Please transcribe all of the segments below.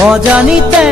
অজানিতে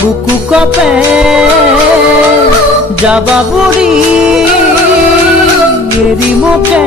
বুকু কপে যাবা বুঢ়ী এৰি মোকে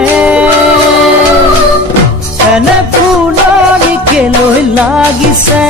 এনে ফুলনিকে লৈ লাগিছে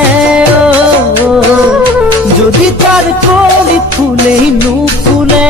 যদি তাৰ কলি ফুলেই নুফুলে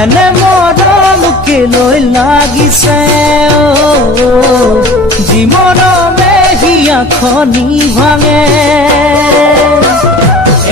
এনে মৰমকে লৈ লাগিছে জীৱনৰ মেহিয়া খনি ভাঙে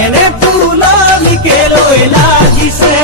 এনে ফুলনিকে লৈ লাগিছে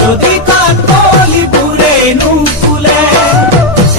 যদি তাৰ কলিবোৰে নুফুলে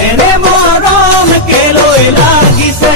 এনে মৰমকে লৈ লাগিছে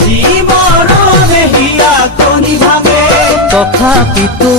জীৱনৰে হিয়া কণী ভাঙে তথাপিতো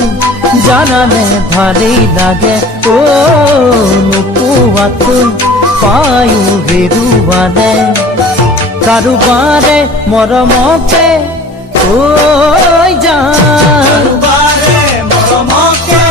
জানানে ভালেই লাগে নোপোৱাতো পায়ো হেৰুৱালে কাৰোবাৰে মৰমকে জান বাৰে মৰমকে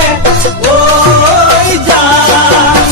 ঐ জান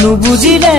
নুবুজিলে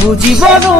বুজিবনো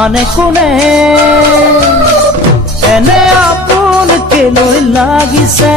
আনে কোনে এনে আপোনকে লৈ লাগিছে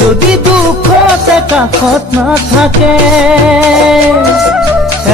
যদি দুখতে কাষত নাথাকে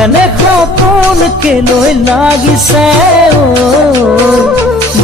এনে সপোনকে লৈ লাগিছে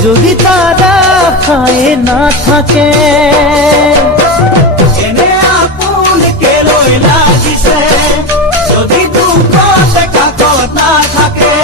যদি তাৰ আশায়ে নাথাকে এনে আপোনকে লৈ লাগিছে যদি দুখতে কাষত নাথাকে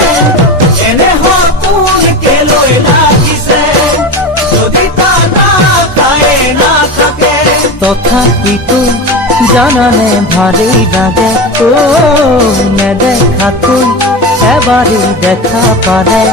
এনে সপোনকে লৈ লাগিছে যদি তাৰ আশায়ে নাথাকে তথাপিতো জানানে ভালেই লাগে নেদেখাতো এবাৰেই দেখা পালে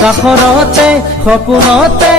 কাষৰতে সপোনতে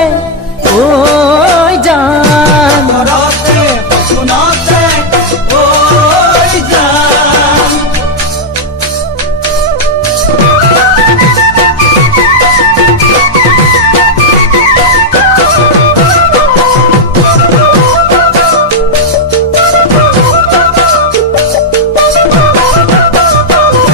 জান ঘৰতে সপোনতে ঐ জান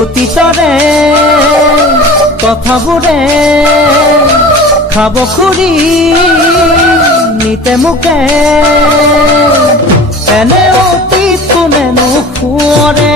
অতীতৰে কথাবোৰে খাব খুৰি নিতে মোকে এনে অতীত কোনেনো সোঁৱৰে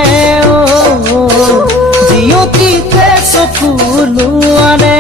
যি অতীতে চকু লোৱাৰে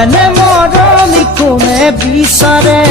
এনে মৰমি কোনে বিচাৰে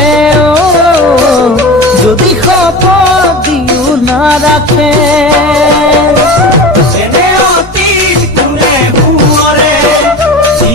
যদি শপত দিও নাৰাখে এনে অতীত কোনে সোঁৱৰে যি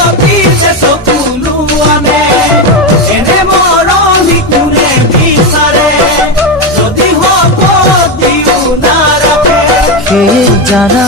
অতীতে চকু লোৱানে এনে মৰমি কোনে বিচাৰে যদি শপত দিও নাৰাখে সেয়ে জানা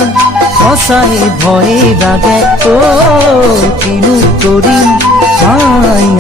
সঁচাই ভয়ে লাগে কিনো কৰিম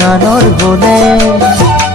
আনৰ গলে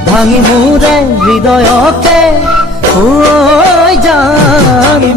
ভাঙি মোৰে হৃদয়তে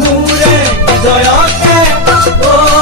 মোৰে হৃদয়তে ঐ